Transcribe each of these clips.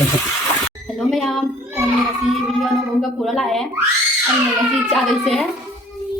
Hello ma'am, anh ngasi video nó cũng gặp pura lại anh ngasi cha đây sẽ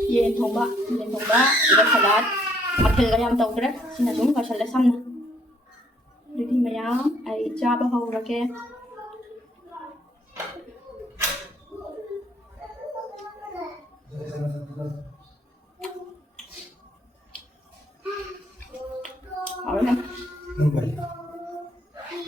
yen thongba iba salad mathil ga yam tawdre sina sum ka shalla samna ready ma'am ai cha ba ho rake और ना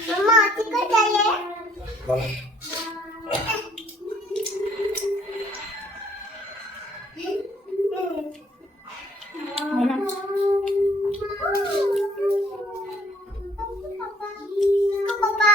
मम्मा chicken चाहिए और ना पापा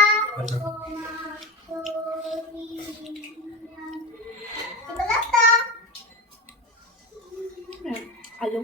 आलू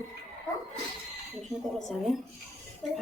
उसमें तो मसाले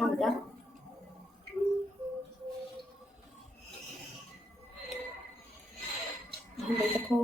हम dah Hambal ako.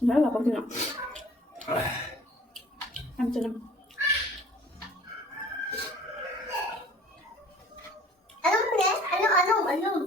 Đó là con nào? Ăn cho năm. Anong.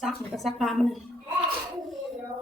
Sắc người ta sắc ram này.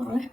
Đấy.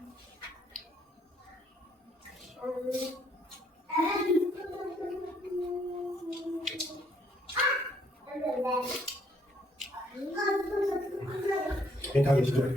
Cái thao gì rồi?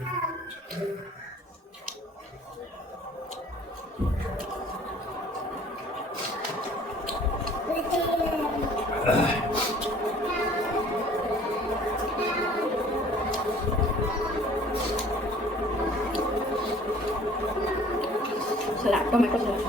Salad có mấy con salad.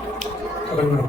Có bên nào?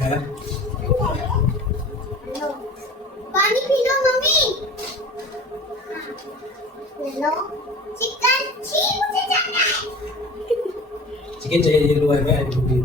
है? पानी पी लो मम्मी। लो chicken छी मुझे जाना है। Chicken चाहिए ये लो है मैं भी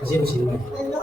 मुझे मछली में लो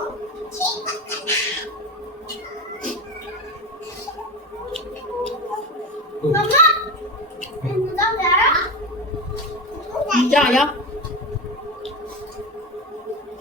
मम्मा Dạ dạ.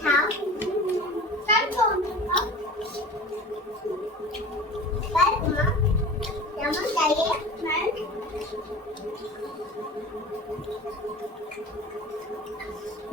Thảo Cánh con ốc Đấy mà Dạ món đầy á Đấy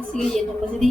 Sige yan tong kasi di.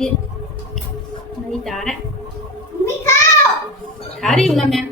Nakita na. Mikaw Hari mo naman.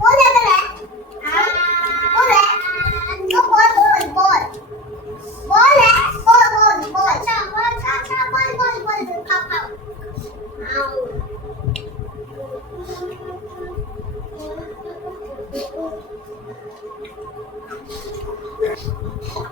Boleh boleh Boleh Kau boleh boleh Boleh Boleh Boleh Kau Mau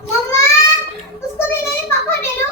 Mama, उसको दे दे पापा दे दो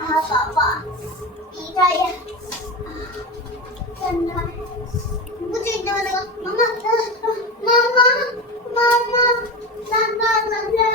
पापा पीता है ठंडा मुझे इतना लगा मम्मा मम्मा मम्मा ठंडा ठंडा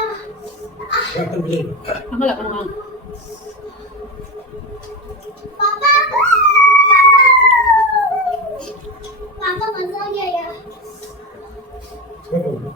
Makan dulu. Ang hala ka naman. पापा पापा मजा आ गया यार Kenapa?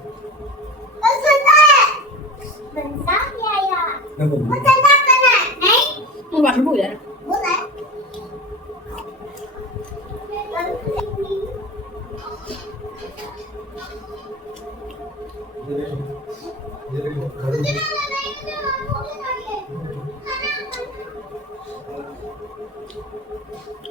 बस ठंडा है मजा आ गया यार Kenapa? वो ठंडा करना है नहीं Ang bakit mo yan? boleh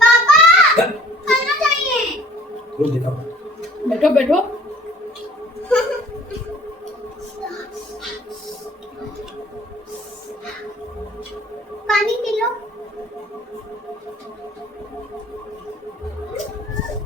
पापा खाना चाहिए Belum kita. Beto, beto. पानी P low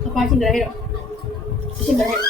Apa sih terakhir? Sih terakhir.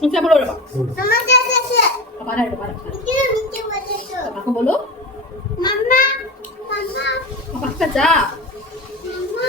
Nung siya bolo ba? मम्मा कैसे Kapada, kapada. क्यों नीचे बचे तो Ako bolo? मम्मा मम्मा Apa ka sa? मम्मा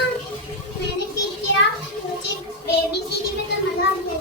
मैंने पी लिया मुझे बेबी सीडी में तो मजा आ गया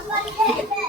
अब कैसे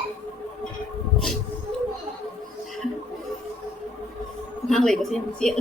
Hang lagi kasi yung siya.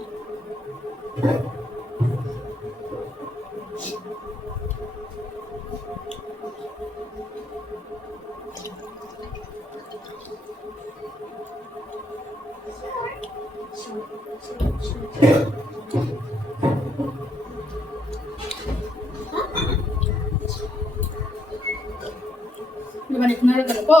Nabalik na rin ka na po.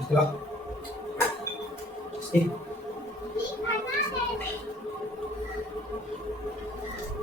Setelah.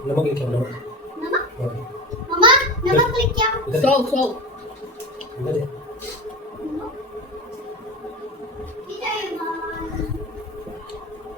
Nama kita nama. नमक Oh, मम्मा नमक लेके आओ udah. Salt, salt. Udah deh. इधर है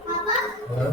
पापा Hah?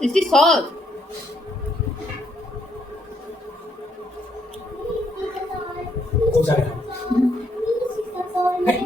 Is this salt? Kau saya. Hey,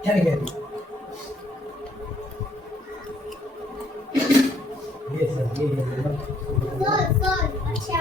cari kan. Yes, yes. सॉल सॉल अच्छा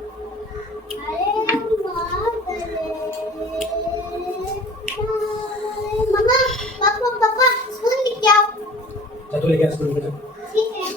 अरे मम्मा पापा पापा स्पून लेके आओ Satu lagi yang sebelum kita. ठीक है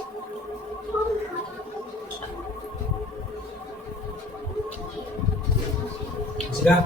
Sudah.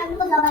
हमको दबा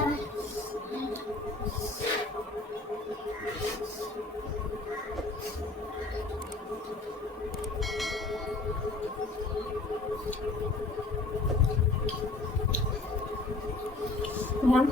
Ayan.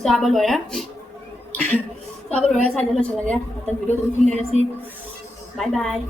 Sabal wala. Sabal wala sa dalo sa lagya. At ang video ito tingnan na si. Bye bye.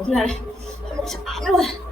Wala. Ano?